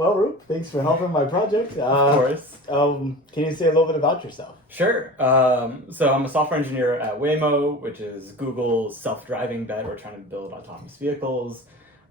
Well, Roop, thanks for helping my project. Of course. Can you say a little bit about yourself? Sure. So I'm a software engineer at Waymo, which is Google's self-driving bet. We're trying to build autonomous vehicles.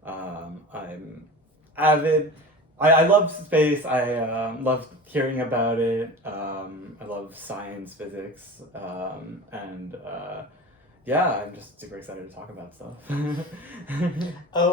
I'm avid. I love space. I love hearing about it. I love science, physics, and yeah, I'm just super excited to talk about stuff.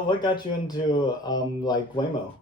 What got you into like Waymo?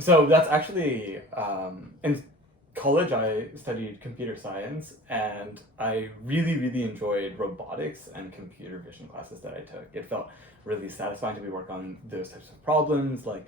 So that's actually in college I studied computer science, and I really enjoyed robotics and computer vision classes that I took. It felt really satisfying to be work on those types of problems, like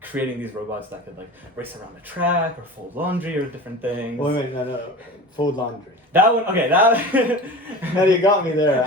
creating these robots that could like race around a track or fold laundry or different things. Wait, no, fold laundry. That one, okay, that No, you got me there.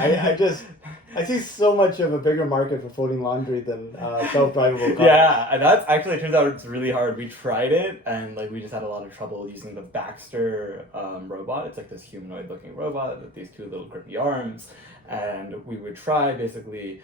I see so much of a bigger market for folding laundry than self-drivable cars. Yeah, and that's actually, it turns out it's really hard. We tried it, and like we just had a lot of trouble using the Baxter robot. It's like this humanoid-looking robot with these two little grippy arms, and we would try basically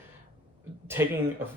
taking a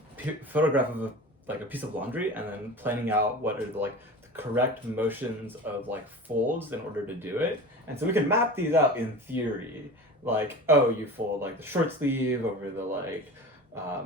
photograph of a piece of laundry and then planning out what are the correct motions of like folds in order to do it. And so we could map these out in theory. Like, oh, you fold like the short sleeve over the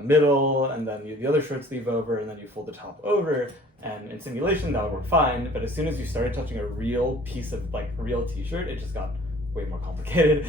middle, and then the other short sleeve over, and then you fold the top over. And in simulation that would work fine, but as soon as you started touching a real piece of real t-shirt, it just got way more complicated.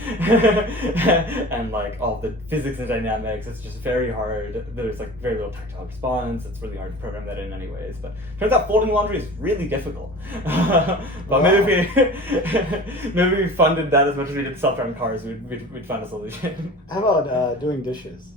And all the physics and dynamics, it's just very hard. There's very little tactile response. It's really hard to program that in anyways. But turns out folding laundry is really difficult. But wow. maybe we funded that as much as we did self-driving cars, we'd find a solution. How about doing dishes?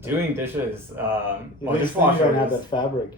Doing dishes, dishwashers. You don't have that fabric,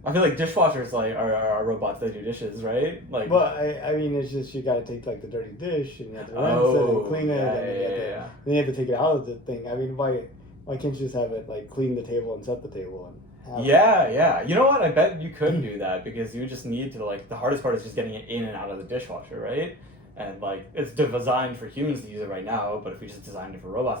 I feel like dishwashers are robots that do dishes, right? Well, I mean, it's just you gotta take the dirty dish and you have to rinse it and clean it, and then you have to take it out of the thing. I mean, why can't you just have it clean the table and set the table and Yeah. You know what? I bet you could do that, because you just need to the hardest part is just getting it in and out of the dishwasher, right? And it's designed for humans to use it right now, but if we just designed it for robots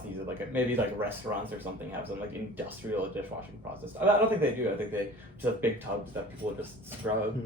to use it, maybe restaurants or something have some industrial dishwashing process. I don't think they do. I think they just have big tubs that people would just scrub.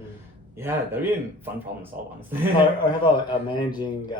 Yeah, that'd be a fun problem to solve, honestly. or how about managing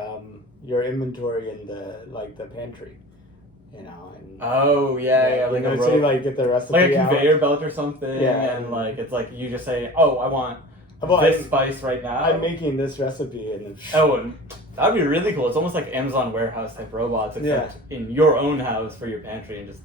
your inventory in the pantry, And oh yeah, like a so you get the recipe like a conveyor out. belt or something, Yeah, and it's you just say, oh, I want this spice right now. I'm making this recipe, and and that'd be really cool. It's almost like Amazon warehouse type robots, except in your own house for your pantry, and just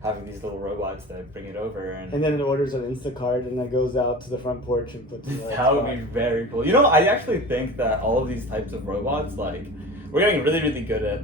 having these little robots that bring it over, and then it orders an Instacart, and then goes out to the front porch and puts it. That would be very cool. I actually think that all of these types of robots, we're getting really good at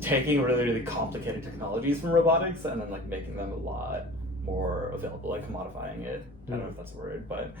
taking really complicated technologies from robotics and then making them a lot more available, commodifying it. I don't know if that's a word, but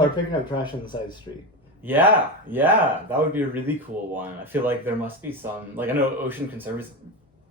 or picking up trash on the side of the street. Yeah, that would be a really cool one. I feel like there must be some, I know Ocean Conservancy,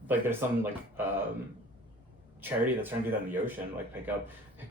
there's some charity that's trying to do that in the ocean,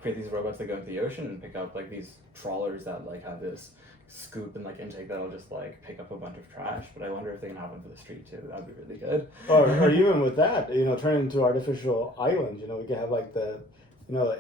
create these robots that go into the ocean and pick up these trawlers that have this scoop and intake that'll just pick up a bunch of trash. But I wonder if they can have one for the street too. That'd be really good. or even with that, turn it into artificial islands. We could have the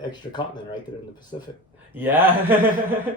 extra continent right there in the Pacific. Yeah.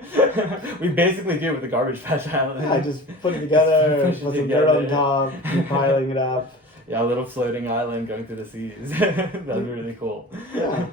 We basically do it with the Garbage Patch Island. Yeah, just put it together, put some dirt on top, piling it up. Yeah, a little floating island going through the seas. That'd be really cool. Yeah.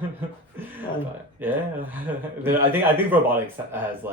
But yeah. I think robotics has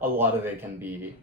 a lot of it can be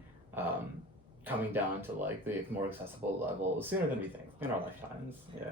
coming down to the more accessible level sooner than we think in our lifetimes. Yeah.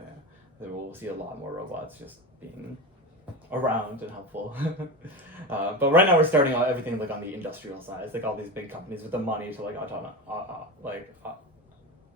We'll see a lot more robots just being around and helpful. But right now we're starting out everything on the industrial side. It's all these big companies with the money to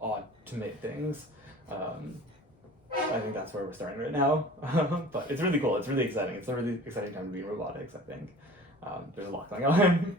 automate things. I think that's where we're starting right now. But it's really cool. It's really exciting. It's a really exciting time to be in robotics, I think. There's a lot going on.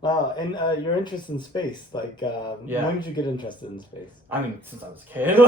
Wow, and your interest in space, when did you get interested in space? I mean, since I was a kid,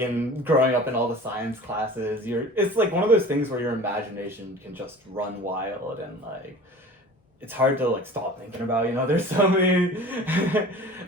in growing up in all the science classes, it's one of those things where your imagination can just run wild, and it's hard to stop thinking about. There's so many.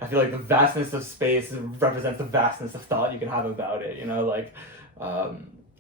I feel the vastness of space represents the vastness of thought you can have about it.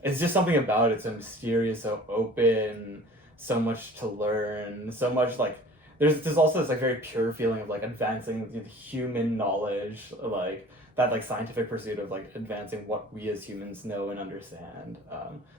it's just something about it so mysterious, so open, so much to learn, so much like there's also this like very pure feeling of like advancing the human knowledge, like that like scientific pursuit of like advancing what we as humans know and understand.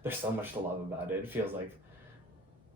There's so much to love about it. It feels like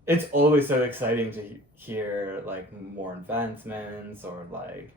it's always so exciting to hear like more advancements or like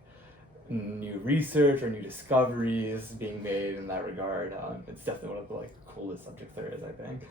new research or new discoveries being made in that regard. It's definitely one of the like coolest subjects there is, I think.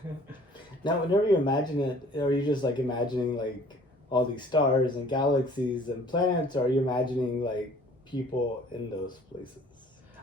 Now, whenever you imagine it, are you just like imagining like all these stars and galaxies and planets, or are you imagining like people in those places?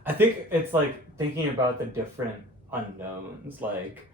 I think it's like thinking about the different unknowns, like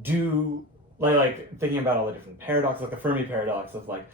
do like thinking about all the different paradoxes, like the Fermi paradox of like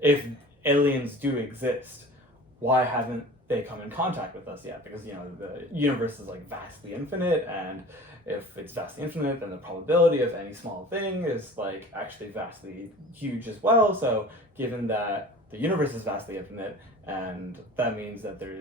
if aliens do exist, why haven't they come in contact with us yet? Because the universe is like vastly infinite, and if it's vastly infinite, then the probability of any small thing is like actually vastly huge as well. So given that the universe is vastly infinite, and that means that there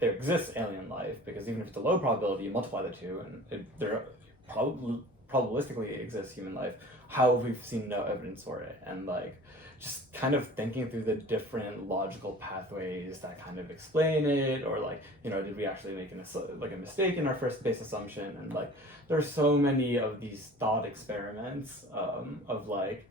exists alien life, because even if it's a low probability, you multiply the two, and there probabilistically exists human life. How have we seen no evidence for it? And like just kind of thinking through the different logical pathways that kind of explain it, or like did we actually make a mistake in our first base assumption? And like there's so many of these thought experiments of like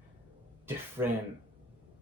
different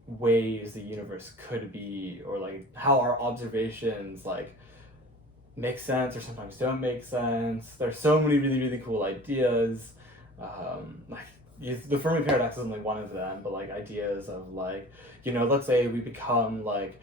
ways the universe could be, or like how our observations like make sense or sometimes don't make sense. There's so many really, really cool ideas. Like the Fermi Paradox is only one of them, but like ideas of like, let's say we become like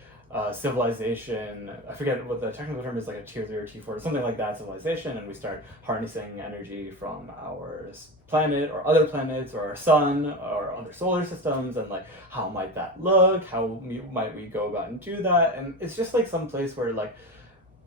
civilization, I forget what the technical term is, like a tier 3 or tier 4 or something like that, civilization, and we start harnessing energy from our planet or other planets or our sun or other solar systems, and like how might that look, how might we go about and do that? And it's just like some place where like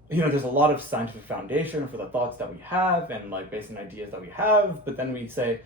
there's a lot of scientific foundation for the thoughts that we have and like based on ideas that we have, but then we say,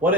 what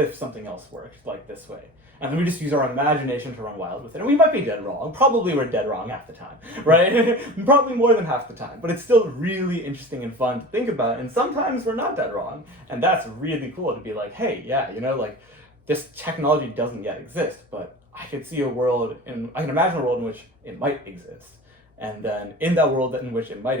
if something else worked like this way? And then we just use our imagination to run wild with it. And we might be dead wrong. Probably we're dead wrong half the time, right? Probably more than half the time. But it's still really interesting and fun to think about. And sometimes we're not dead wrong. And that's really cool to be like, hey, yeah, like this technology doesn't yet exist, but I could see I can imagine a world in which it might exist. And then in that world in which it might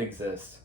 exist,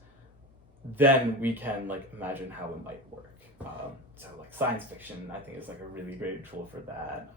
then we can like imagine how it might work. So like science fiction, I think, is like a really great tool for that.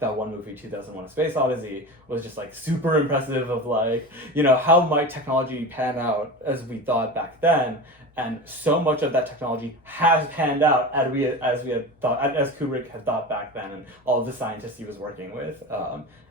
That one movie, 2001: A Space Odyssey, was just like super impressive of like, how might technology pan out as we thought back then. And so much of that technology has panned out as we had thought, as Kubrick had thought back then, and all of the scientists he was working with.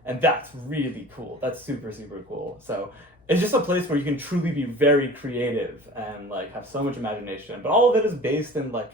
And that's really cool. That's super, super cool. So it's just a place where you can truly be very creative and like have so much imagination, but all of it is based in like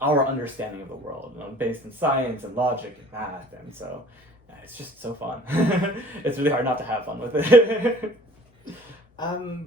our understanding of the world, based in science and logic and math, and so it's just so fun. It's really hard not to have fun with it.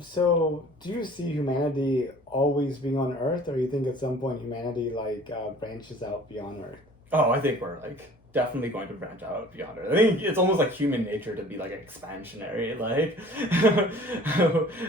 So do you see humanity always being on Earth, or you think at some point humanity like branches out beyond Earth? Oh, I think we're like definitely going to branch out beyond Earth. I think it's almost like human nature to be like expansionary. Like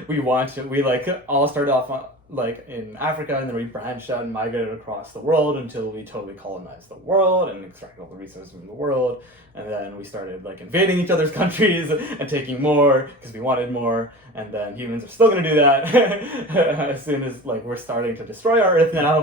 we like all started off like in Africa, and then we branched out and migrated across the world until we totally colonized the world and extracted all the resources from the world. And then we started like invading each other's countries and taking more because we wanted more. And then humans are still going to do that as soon as like we're starting to destroy our Earth now,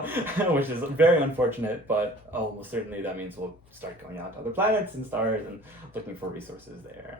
which is very unfortunate. But almost certainly that means we'll start going out to other planets and stars and looking for resources there.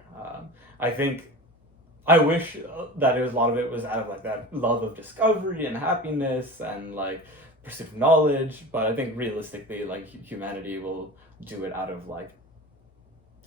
I wish that a lot of it was out of like that love of discovery and happiness and like pursuit of knowledge, but I think realistically like humanity will do it out of like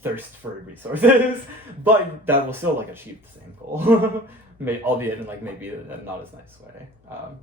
thirst for resources, but that will still like achieve the same goal, albeit in like maybe a not as nice way.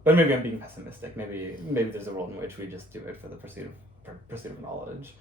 But maybe I'm being pessimistic. Maybe there's a world in which we just do it for the pursuit of knowledge.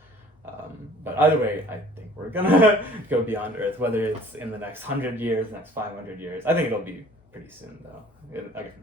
But either way, I think we're gonna go beyond Earth, whether it's in the next 100 years, next 500 years. I think it'll be pretty soon, though.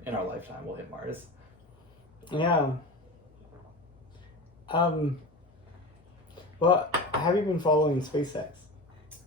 In our lifetime, we'll hit Mars. Yeah. Well, have you been following SpaceX?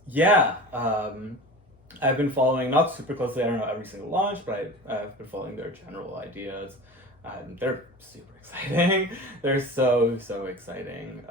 Yeah. I've been following, not super closely, I don't know every single launch, but I've been following their general ideas. They're super exciting. They're so exciting.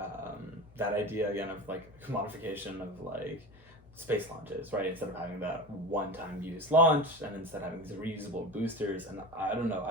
That idea again of like commodification of like space launches, right? Instead of having that one-time use launch, and instead having these reusable boosters. And I don't know.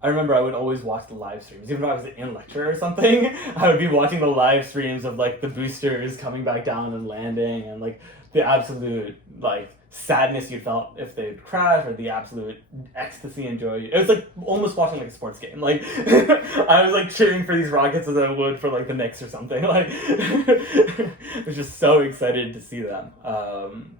I remember I would always watch the live streams, even if I was in lecture or something. I would be watching the live streams of like the boosters coming back down and landing, and like the absolute like sadness you felt if they'd crash, or the absolute ecstasy and joy. It was like almost watching like a sports game. Like I was like cheering for these rockets as I would for like the Knicks or something. Like I was just so excited to see them.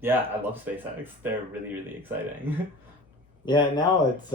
Yeah, I love SpaceX. They're really exciting. Yeah, now it's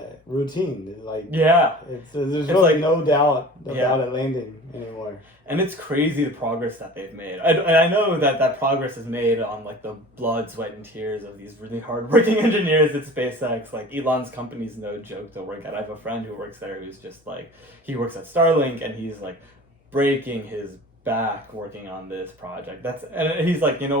routine. Like yeah, there's really like, no doubt about it landing anymore. And it's crazy the progress that they've made. I know that progress is made on like the blood, sweat, and tears of these really hardworking engineers at SpaceX. Like Elon's company's no joke to work at. I have a friend who works there who's just like, he works at Starlink, and he's like breaking his back working on this project. And he's like, you know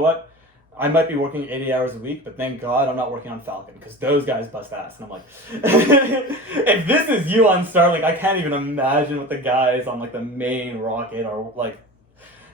what? I might be working 80 hours a week, but thank God I'm not working on Falcon, because those guys bust ass. And I'm like, if this is you on Starlink, I can't even imagine what the guys on like the main rocket are like.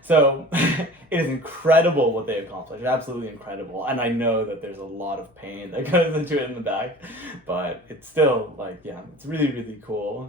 So it is incredible what they accomplished. Absolutely incredible. And I know that there's a lot of pain that goes into it in the back, but it's still like, yeah, it's really cool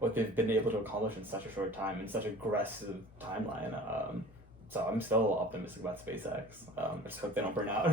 what they've been able to accomplish in such a short time, in such an aggressive timeline. So I'm still optimistic about SpaceX. I just hope they don't burn out.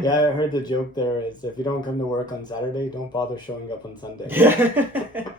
Yeah, I heard the joke there is, if you don't come to work on Saturday, don't bother showing up on Sunday. Yeah,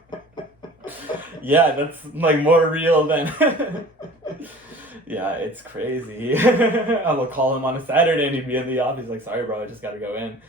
yeah, that's like more real than... Yeah, it's crazy. I will call him on a Saturday and he'd be in the office like, sorry bro, I just gotta go in,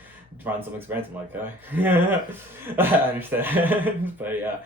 run some experience. I'm like, okay. I understand. But yeah,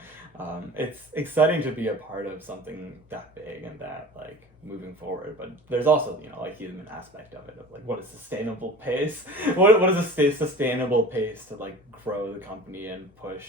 it's exciting to be a part of something that big and that like moving forward. But there's also, you know, like human aspect of it, of like what is sustainable pace? What is a sustainable pace to like grow the company and push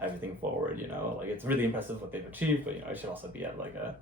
everything forward, you know? Like it's really impressive what they've achieved, but you know, it should also be at like a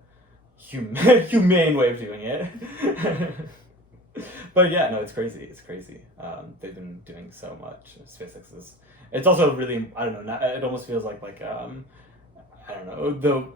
humane way of doing it. But yeah, no, it's crazy. They've been doing so much. SpaceX is, it's also really, I don't know, it almost feels like I don't know, the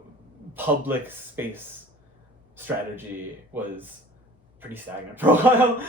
public space strategy was pretty stagnant for a while.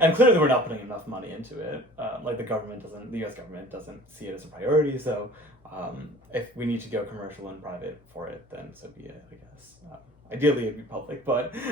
And clearly we're not putting enough money into it. Like the US government doesn't see it as a priority, so if we need to go commercial and private for it, then so be it, I guess. Ideally it'd be public, but we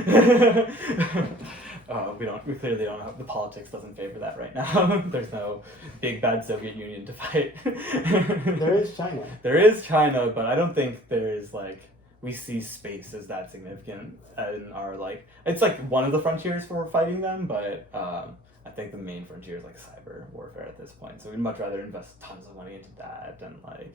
clearly don't have, the politics doesn't favor that right now. There's no big bad Soviet Union to fight. There is China. There is China, but I don't think there is like, we see space as that significant in our like, it's like one of the frontiers for fighting them, but I think the main frontier is like cyber warfare at this point. So we'd much rather invest tons of money into that and like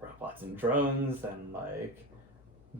robots and drones and like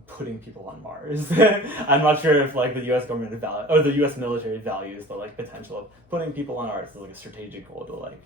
putting people on Mars. I'm not sure if like the U.S. government or the U.S. military values the like potential of putting people on Mars as like a strategic goal to like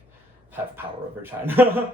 have power over China.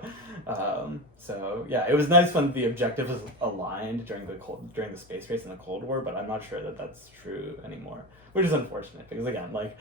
So yeah, it was nice when the objective was aligned during the space race in the Cold War, but I'm not sure that that's true anymore, which is unfortunate because again, like,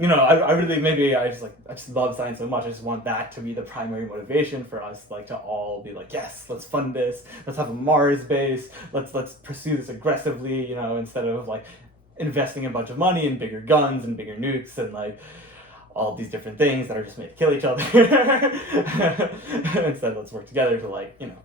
you know, I just love science so much. I just want that to be the primary motivation for us, like to all be like, yes, let's fund this. Let's have a Mars base. Let's pursue this aggressively, you know, instead of like investing a bunch of money in bigger guns and bigger nukes and like all these different things that are just made to kill each other. Instead, let's work together to like, you know,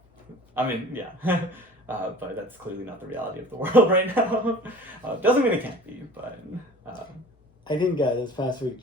I mean, yeah. But that's clearly not the reality of the world right now. Doesn't mean it can't be, but... I think this past week,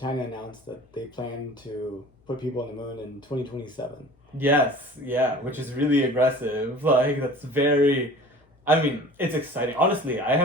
China announced that they plan to put people on the moon in 2027. Yes, yeah, which is really aggressive. Like, that's very... I mean, it's exciting. Honestly, I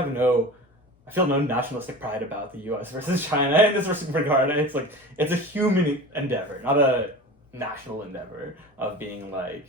feel no nationalistic pride about the US versus China in this regard. It's like, it's a human endeavor, not a national endeavor of being like,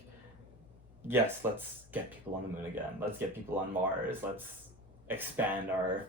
yes, let's get people on the moon again. Let's get people on Mars. Let's expand our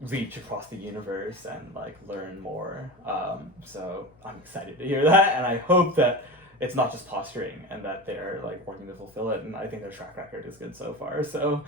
reach across the universe and like learn more. So I'm excited to hear that, and I hope that it's not just posturing and that they're like working to fulfill it, and I think their track record is good so far. So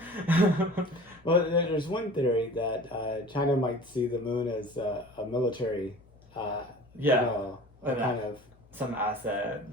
well, there's one theory that China might see the moon as a military yeah, you know, kind of some asset,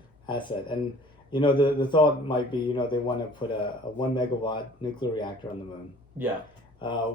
and the thought might be, they want to put a 1 megawatt nuclear reactor on the moon. Yeah.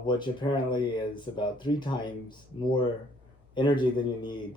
Which apparently is about 3 times more energy than you need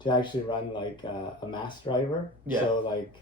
to actually run like a mass driver. Yeah. So like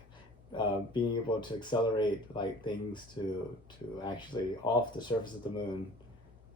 being able to accelerate like things to actually off the surface of the moon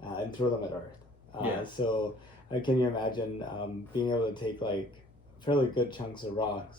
and throw them at Earth. So can you imagine being able to take like fairly good chunks of rocks,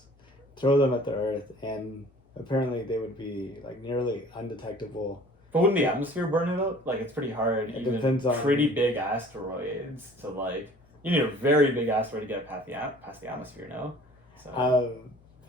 throw them at the Earth, and apparently they would be like nearly undetectable. But wouldn't the atmosphere burn it out? Like, it's pretty hard. It even depends on pretty big asteroids to like. You need a very big asteroid to get past the atmosphere, no? So.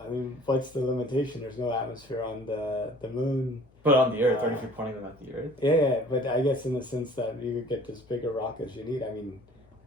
I mean, what's the limitation? There's no atmosphere on the moon. But on the Earth, or if you're pointing them at the Earth. Yeah, but I guess in the sense that you could get this bigger rock as you need. I mean,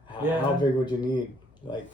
how big would you need? Like,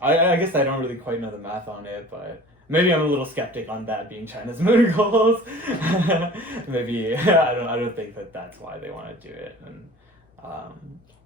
I guess I don't really quite know the math on it, but maybe I'm a little skeptic on that being China's moon goals. Maybe I don't think that's why they want to do it. And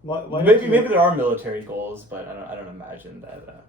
maybe there are military goals, but I don't imagine that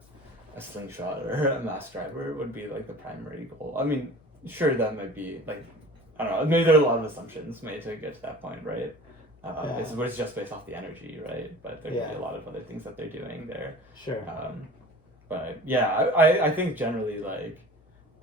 a slingshot or a mass driver would be like the primary goal. I mean, sure, that might be like, I don't know, maybe there are a lot of assumptions made to get to that point, right? It's just based off the energy, right? But there could be a lot of other things that they're doing there. Sure. But yeah, I think generally, like,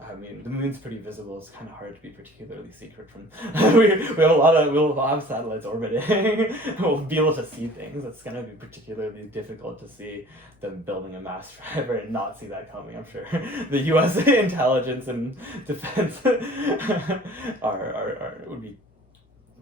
I mean, the moon's pretty visible. It's kind of hard to be particularly secret from. We'll have satellites orbiting. We'll be able to see things. It's gonna be particularly difficult to see them building a mass driver and not see that coming. I'm sure the U.S. intelligence and defense would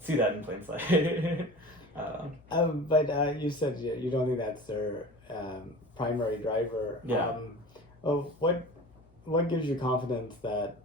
see that in plain sight. But you said you don't think that's their primary driver. Yeah. What gives you confidence that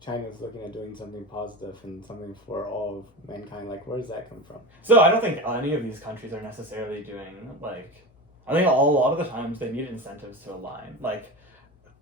China is looking at doing something positive and something for all of mankind? Like, where does that come from? So I don't think any of these countries are necessarily doing, like, I think a lot of the times they need incentives to align. Like,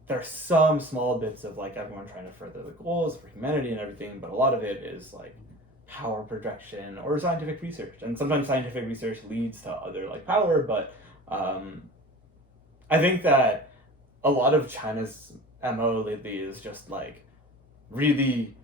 there's some small bits of, like, everyone trying to further the goals for humanity and everything, but a lot of it is, like, power projection or scientific research. And sometimes scientific research leads to other, like, power, but I think that a lot of China's MO lately is just like really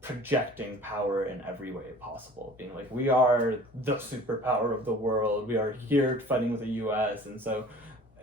projecting power in every way possible, being like, we are the superpower of the world, we are here fighting with the US, and so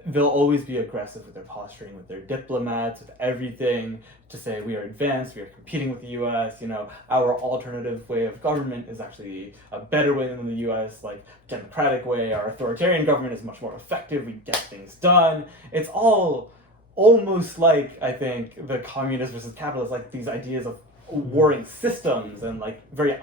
they'll always be aggressive with their posturing, with their diplomats, with everything, to say we are advanced, we are competing with the US, our alternative way of government is actually a better way than the US, like democratic way, our authoritarian government is much more effective, we get things done. It's all almost like, I think, the communist versus capitalist, like these ideas of warring systems and like very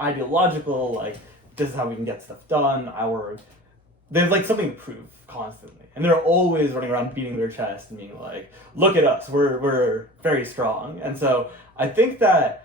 ideological, like this is how we can get stuff done, they have like something to prove constantly. And they're always running around beating their chest and being like, look at us, we're very strong. And so I think that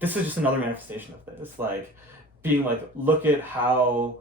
this is just another manifestation of this, like being like, look at how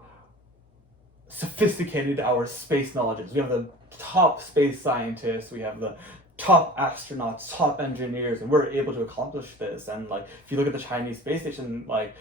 sophisticated our space knowledge is. We have the top space scientists, we have the top astronauts, top engineers, and we're able to accomplish this. And like, if you look at the Chinese space station, like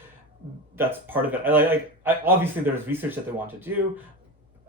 that's part of it. Obviously there's research that they want to do,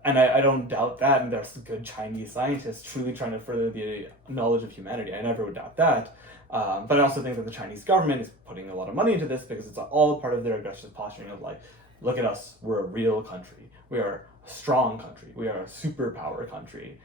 and I don't doubt that, and there's good Chinese scientists truly trying to further the knowledge of humanity. I never would doubt that. But I also think that the Chinese government is putting a lot of money into this because it's all part of their aggressive posturing of like, look at us, we're a real country. We are a strong country. We are a superpower country.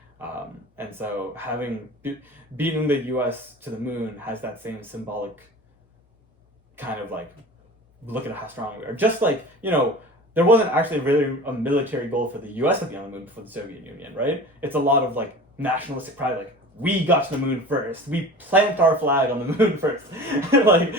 And so having beating the US to the moon has that same symbolic kind of like, look at how strong we are. Just like, there wasn't actually really a military goal for the US to be on the moon before the Soviet Union, right? It's a lot of like nationalistic pride, like, we got to the moon first. We plant our flag on the moon first. Like,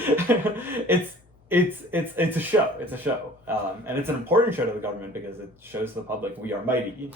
it's a show. It's a show. And it's an important show to the government because it shows the public we are mighty,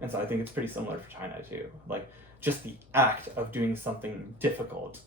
And so I think it's pretty similar for China too. Like, just the act of doing something difficult,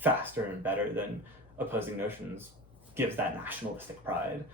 faster and better than opposing notions gives that nationalistic pride,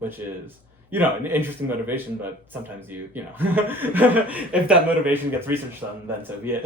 which is, an interesting motivation, but sometimes if that motivation gets research done, then so be it.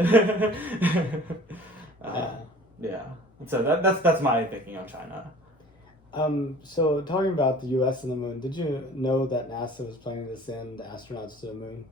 Yeah. So that's my thinking on China. So talking about the U.S. and the moon, did you know that NASA was planning to send astronauts to the moon?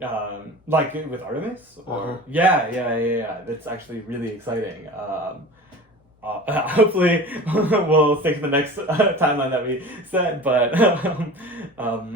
Like with Artemis, or yeah. That's actually really exciting. Hopefully, we'll stick to the next timeline that we set. But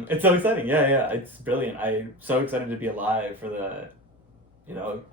it's so exciting. Yeah. It's brilliant. I'm so excited to be alive for the, you know,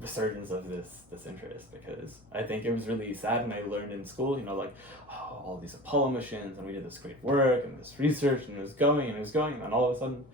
resurgence of this interest, because I think it was really sad when I learned in school, you know, like, oh, all these Apollo missions, and we did this great work and this research, and it was going, and then all of a sudden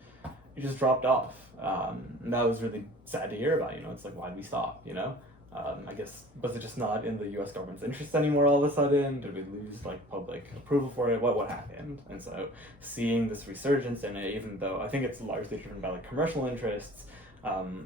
it just dropped off. And that was really sad to hear about, you know. It's like, why'd we stop, you know? I guess, was it just not in the US government's interest anymore all of a sudden? Did we lose like public approval for it? What happened? And so seeing this resurgence in it, even though I think it's largely driven by like commercial interests,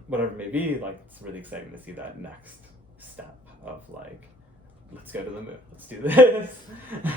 whatever it may be, like, it's really exciting to see that next step of like, let's go to the moon, let's do this.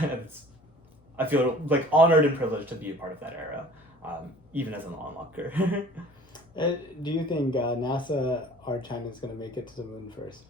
And I feel like honored and privileged to be a part of that era, even as an onlooker. Do you think NASA or China is going to make it to the moon first?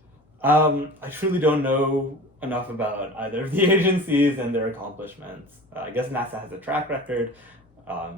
I truly don't know enough about either of the agencies and their accomplishments. I guess NASA has a track record.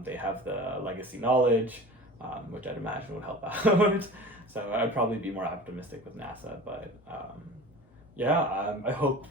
They have the legacy knowledge, which I'd imagine would help out. So I'd probably be more optimistic with NASA. But I hope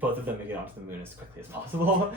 both of them make it onto the moon as quickly as possible.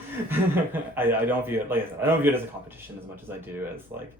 I don't view it, like I said, I don't view it as a competition as much as I do as like,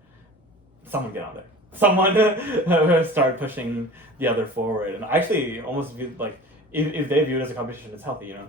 someone get on there. Someone start pushing the other forward. And I actually almost view like, if they view it as a competition, it's healthy, you know,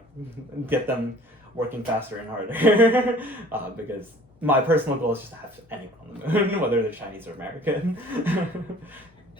get them working faster and harder. Because my personal goal is just to have anyone on the moon, whether they're Chinese or American.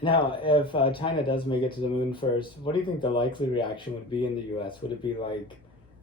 Now, if China does make it to the moon first, what do you think the likely reaction would be in the US? Would it be like,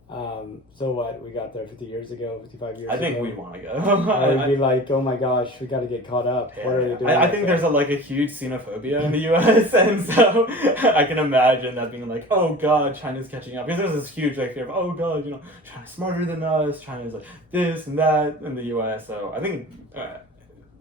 so what, we got there 50 years ago, 55 years ago? I think we'd want to go. Or it'd be like, oh my gosh, we got to get caught up. Yeah, what are you doing? I think there's a huge xenophobia in the US, and so I can imagine that being like, oh god, China's catching up. Because there's this huge fear of, oh god, you know, China's smarter than us, China's like this and that in the US. So I think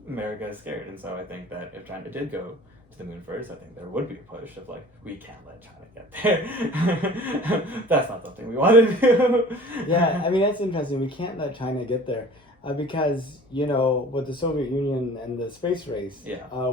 America is scared, and so I think that if China did go to the moon first, I think there would be a push of like, we can't let China get there. That's not something we want to do. Yeah, I mean, that's interesting. We can't let China get there because, you know, with the Soviet Union and the space race,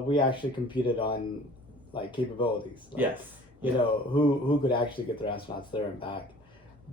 we actually competed on like capabilities. Like, yes. You know, who could actually get their astronauts there and back.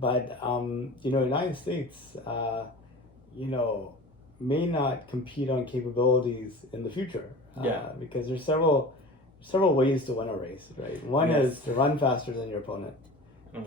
But, you know, United States, you know, may not compete on capabilities in the future. Because there's several ways to win a race, right? One is to run faster than your opponent.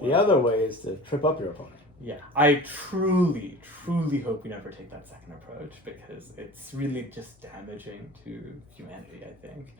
The other way is to trip up your opponent. Yeah. I truly hope we never take that second approach, because it's really just damaging to humanity, I think.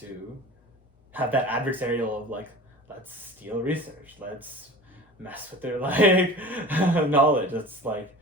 To have that adversarial of like, let's steal research, let's mess with their like knowledge. It's like,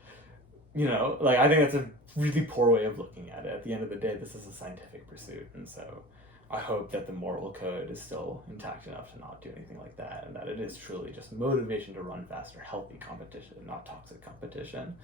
you know, like, I think that's a really poor way of looking at it. At the end of the day, this is a scientific pursuit, and so I hope that the moral code is still intact enough to not do anything like that, and that it is truly just motivation to run faster, healthy competition, not toxic competition.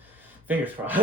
Fingers crossed.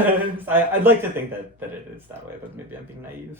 I'd like to think that it is that way, but maybe I'm being naive.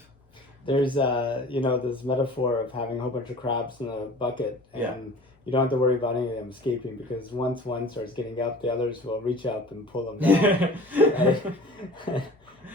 There's you know, this metaphor of having a whole bunch of crabs in a bucket, and you don't have to worry about any of them escaping, because once one starts getting up, the others will reach up and pull them down. Right?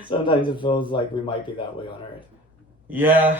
Sometimes it feels like we might be that way on Earth. Yeah.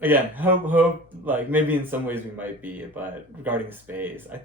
Again, hope, like, maybe in some ways we might be, but regarding space, I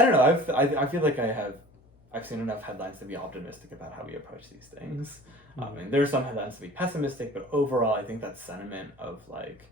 don't know, I feel like I've seen enough headlines to be optimistic about how we approach these things. And there are some headlines to be pessimistic, but overall, I think that sentiment of like,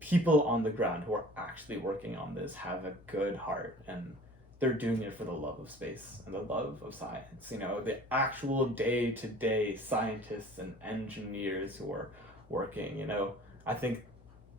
people on the ground who are actually working on this have a good heart, and they're doing it for the love of space and the love of science. You know, the actual day-to-day scientists and engineers who are working, you know, I think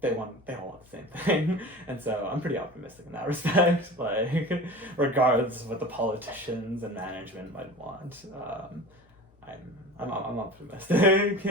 they all want the same thing. And so I'm pretty optimistic in that respect, like, regardless of what the politicians and management might want. I'm optimistic.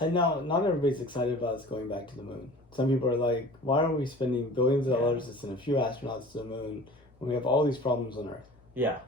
I know not everybody's excited about us going back to the moon. Some people are like, why are we spending billions of dollars to send a few astronauts to the moon when we have all these problems on Earth? Yeah.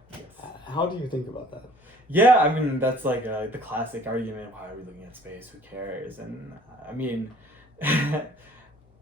How do you think about that? Yeah, I mean, that's like the classic argument, why are we looking at space, who cares? And I mean,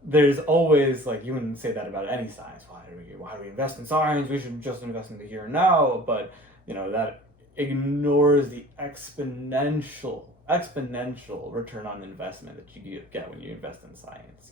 there's always, like, you wouldn't say that about any science. Why do we invest in science? We should just invest in the here and now. But, you know, that ignores the exponential exponential return on investment that you get when you invest in science.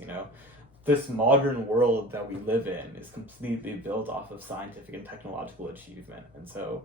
This modern world that we live in is completely built off of scientific and technological achievement. And so,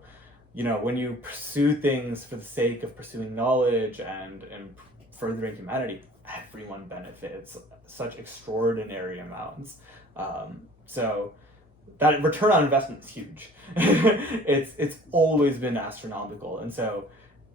when you pursue things for the sake of pursuing knowledge and furthering humanity, everyone benefits such extraordinary amounts. So that return on investment is huge. It's always been astronomical. And so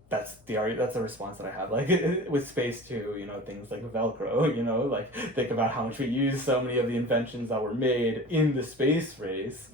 that's the response that I have. Like with space too, things like Velcro, like think about how much we use so many of the inventions that were made in the space race.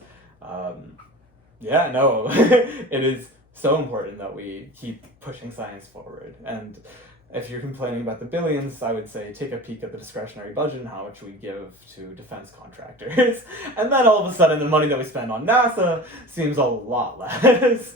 It is so important that we keep pushing science forward. And if you're complaining about the billions, I would say take a peek at the discretionary budget and how much we give to defense contractors. And then all of a sudden the money that we spend on NASA seems a lot less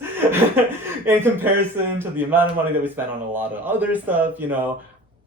in comparison to the amount of money that we spend on a lot of other stuff.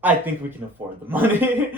I think we can afford the money.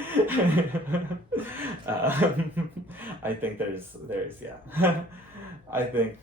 I think there's I think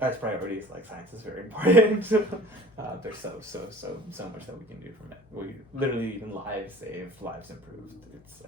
as priorities, like science is very important. There's so much that we can do from it. We literally even lives saved, lives improved. It's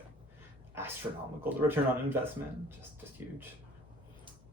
astronomical. The return on investment, just huge.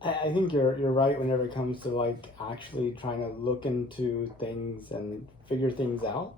I think you're right whenever it comes to like actually trying to look into things and figure things out.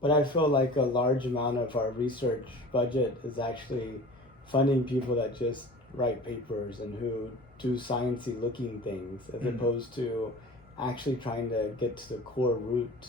But I feel like a large amount of our research budget is actually funding people that just write papers and who do sciencey looking things, as opposed to actually trying to get to the core root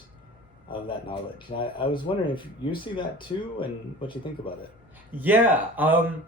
of that knowledge. And I was wondering if you see that too, and what you think about it. Yeah, so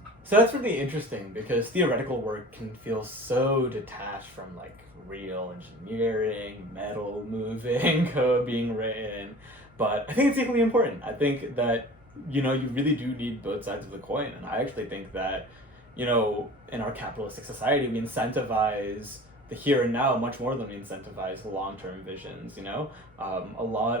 that's really interesting because theoretical work can feel so detached from like real engineering, metal moving, code being written, but I think it's equally important. I think that, you really do need both sides of the coin, and I actually think that in our capitalistic society, we incentivize the here and now much more than we incentivize long-term visions, A lot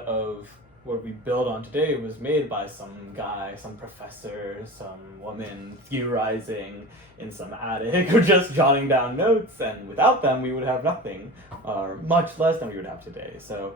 of what we build on today was made by some guy, some professor, some woman theorizing in some attic or just jotting down notes, and without them, we would have nothing, or much less than we would have today. So,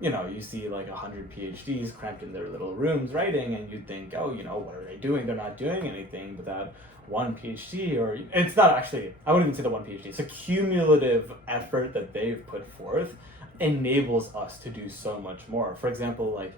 you see like 100 PhDs cramped in their little rooms writing, and you'd think, oh, what are they doing? They're not doing anything, but that one PhD, or it's not actually, I wouldn't even say the one PhD, it's a cumulative effort that they've put forth enables us to do so much more. For example, like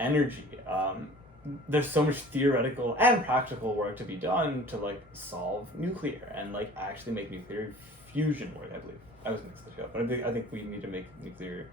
energy, there's so much theoretical and practical work to be done to like solve nuclear and like actually make nuclear fusion work. I believe I was mixed it up, but I think we need to make nuclear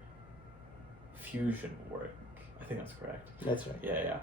fusion work. I think that's correct. That's right. Yeah.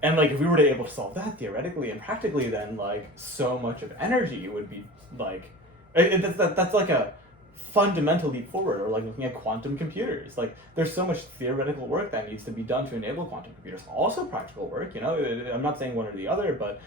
And like if we were to able to solve that theoretically and practically, then like so much of energy would be like that's like a fundamental leap forward. Or like looking at quantum computers, like there's so much theoretical work that needs to be done to enable quantum computers. Also practical work, I'm not saying one or the other, but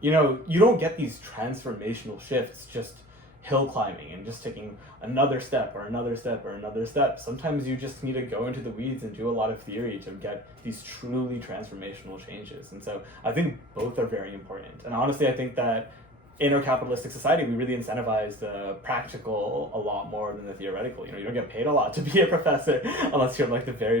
you don't get these transformational shifts just hill climbing and just taking another step or another step or another step. Sometimes you just need to go into the weeds and do a lot of theory to get these truly transformational changes. And so I think both are very important. And honestly, I think that in our capitalistic society, we really incentivize the practical a lot more than the theoretical. You don't get paid a lot to be a professor unless you're like the very,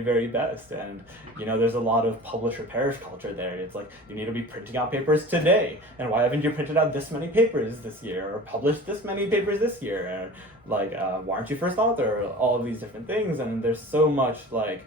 very best. And, there's a lot of publish or perish culture there. It's like, you need to be printing out papers today. And why haven't you printed out this many papers this year or published this many papers this year? And like, why aren't you first author? All of these different things. And there's so much like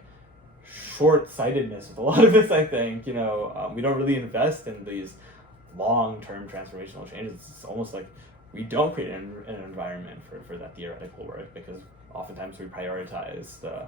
short-sightedness with a lot of this, I think. We don't really invest in these long-term transformational changes. It's almost like we don't create an environment for that theoretical work because oftentimes we prioritize the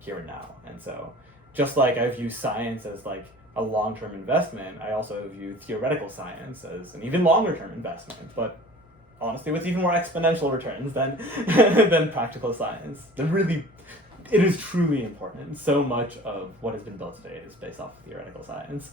here and now. And so just like I view science as like a long-term investment, I also view theoretical science as an even longer-term investment, but honestly with even more exponential returns than than practical science. It is truly important. So much of what has been built today is based off of theoretical science.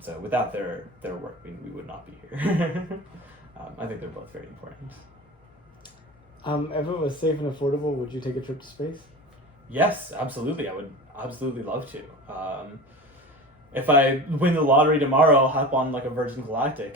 So without their work, we would not be here. I think they're both very important. If it was safe and affordable, would you take a trip to space? Yes, absolutely. I would absolutely love to. if I win the lottery tomorrow, I'll hop on like a Virgin Galactic.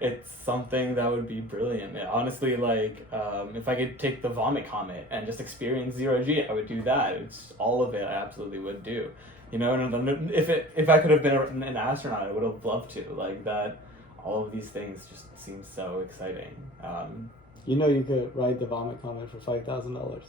It's something that would be brilliant. And honestly, like if I could take the Vomit Comet and just experience 0G, I would do that. It's all of it. I absolutely would do. You know, and if I could have been an astronaut, I would have loved to. Like that, all of these things just seem so exciting. You know, you could ride the Vomit Comet for $5,000.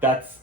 That's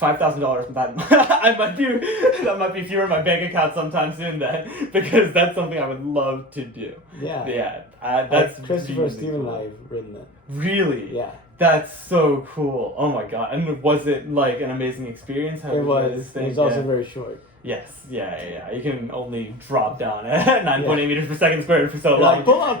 $5,000. That might be fewer in my bank account sometime soon. Then, because that's something I would love to do. Yeah. That's Christopher really Stephen cool. and I have ridden it. Really? Yeah. That's so cool. Oh my god. And was it like an amazing experience? It was. It was also very short. Yes. Yeah. You can only drop down at 9.8 meters per second squared for so long. Like, pull up.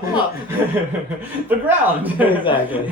The ground. Exactly.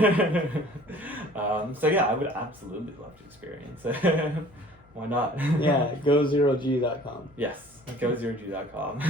So yeah, I would absolutely love to experience it. Why not? Yeah, go0g.com. Yes, go0g.com.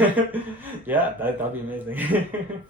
Yeah, that'd be amazing.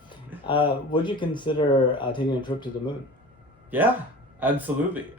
Would you consider taking a trip to the moon? Yeah, absolutely.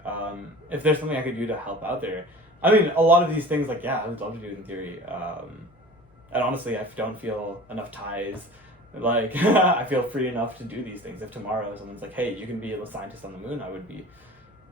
If there's something I could do to help out there. I mean, a lot of these things, like, yeah, I would love to do in theory. And honestly, I don't feel enough ties. Like, I feel free enough to do these things. If tomorrow someone's like, hey, you can be a scientist on the moon, I would be,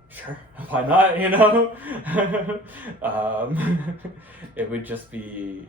sure, why not, you know? It would just be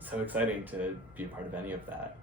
so exciting to be a part of any of that.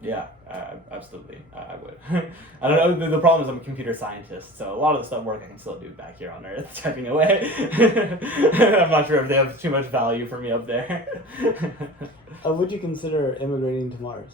Yeah, absolutely, I would. I don't know, the problem is I'm a computer scientist, so a lot of the stuff work I can still do back here on Earth, typing away. I'm not sure if they have too much value for me up there. Would you consider immigrating to Mars?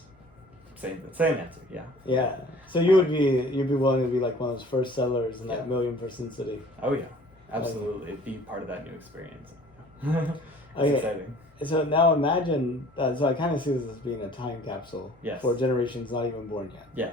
Same answer, yeah. Yeah. So you'd be willing to be like one of those first settlers in that Yeah. 1,000,000-person city. Oh yeah, absolutely. Be part of that new experience. It's Okay. exciting. So now imagine, so I kind of see this as being a time capsule Yes. for generations not even born yet. Yeah.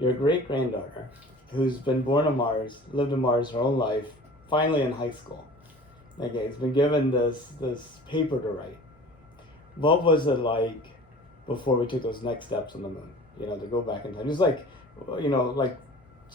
Your great-granddaughter, who's been born on Mars, lived on Mars her own life, finally in high school. Okay, has been given this paper to write. What was it like before we took those next steps on the moon? You know, to go back in time. It's like, you know, like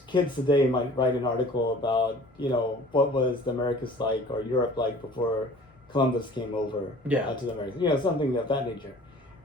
kids today might write an article about, you know, what was the Americas like or Europe like before Columbus came over to the Americas. You know, something of that nature.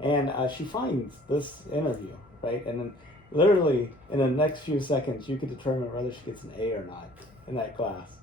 And she finds this interview, right? And then literally in the next few seconds, you could determine whether she gets an A or not in that class.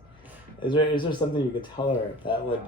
Is there something you could tell her that would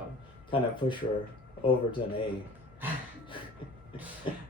kind of push her over to an A?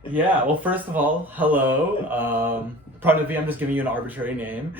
Yeah, well, first of all, hello. Pardon me, I'm just giving you an arbitrary name.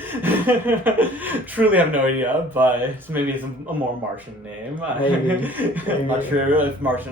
Truly have no idea, but maybe it's a more Martian name. Maybe. I'm not sure if Mars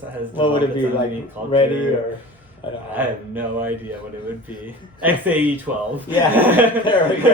has. What would it be, like Ready or? I don't know. I have no idea what it would be. XAE12. Yeah, there we go.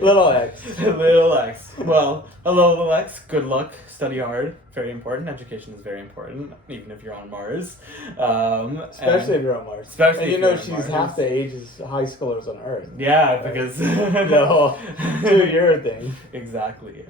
Little X. Little X. Well, hello, little X. Good luck. Study hard. Very important. Education is very important, even if you're on Mars. Especially if you're on Mars. Especially and if you know you're on she's Mars. half the age as high schoolers on Earth. Yeah, because the whole 2-year thing. Exactly.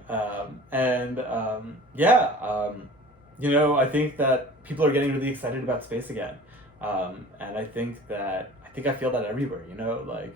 You know, I think that people are getting really excited about space again. And I feel that everywhere, you know, like,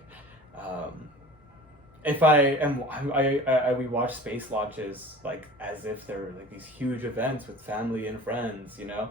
we watch space launches like as if they're like these huge events with family and friends, you know.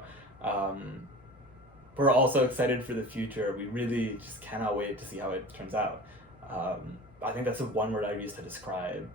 We're also excited for the future. We really just cannot wait to see how it turns out. I think that's the one word I use to describe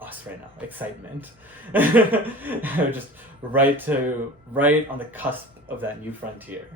us right now: excitement. Just right on the cusp of that new frontier.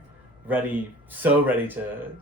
So ready to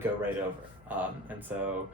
go right over. And so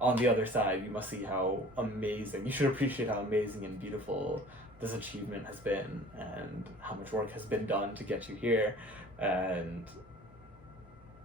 on the other side, you must see how amazing, you should appreciate how amazing and beautiful this achievement has been and how much work has been done to get you here and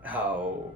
how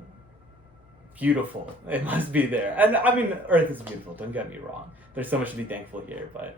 beautiful it must be there. And I mean, Earth is beautiful, don't get me wrong. There's so much to be thankful here, but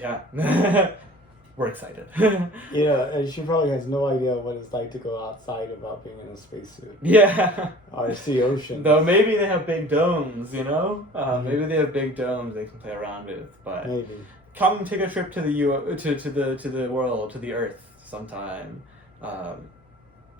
yeah. We're excited. Yeah, and she probably has no idea what it's like to go outside without being in a spacesuit. Yeah. Or see oceans. Though maybe they have big domes, you know? Maybe they have big domes they can play around with. But maybe. Come take a trip to the world, to the Earth sometime.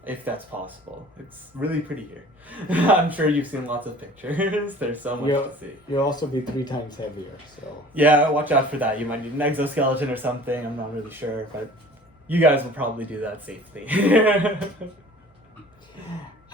if that's possible. It's really pretty here. I'm sure you've seen lots of pictures. There's so much to see. You'll also be 3 times heavier, so... Yeah, watch out for that. You might need an exoskeleton or something. I'm not really sure, but you guys will probably do that safely.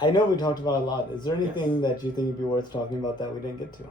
I know we talked about a lot. Is there anything that you think would be worth talking about that we didn't get to?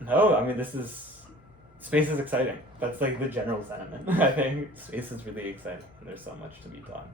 No, I mean, space is exciting. That's like the general sentiment. I think space is really exciting, and there's so much to be done.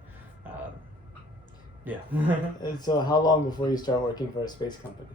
Yeah. And so how long before you start working for a space company?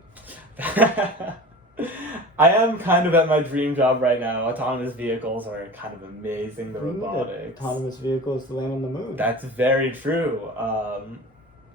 I am kind of at my dream job right now. Autonomous vehicles are kind of amazing, the robotics. Autonomous vehicles to land on the moon. That's very true.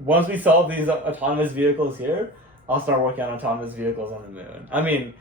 Once we solve these autonomous vehicles here, I'll start working on autonomous vehicles on the moon. I mean,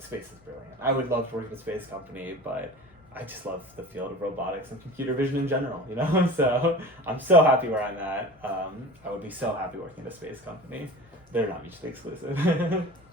space is brilliant. I would love to work with a space company, but I just love the field of robotics and computer vision in general, you know? So I'm so happy where I'm at. I would be so happy working at a space company. They're not mutually exclusive.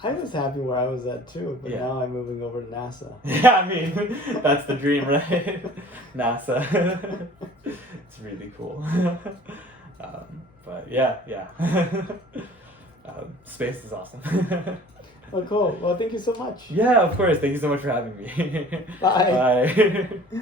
I was happy where I was at too, but now I'm moving over to NASA. Yeah, I mean, that's the dream, right? NASA. It's really cool. But yeah. Space is awesome. Well, cool. Well, thank you so much. Yeah, of course. Thank you so much for having me. Bye. Bye.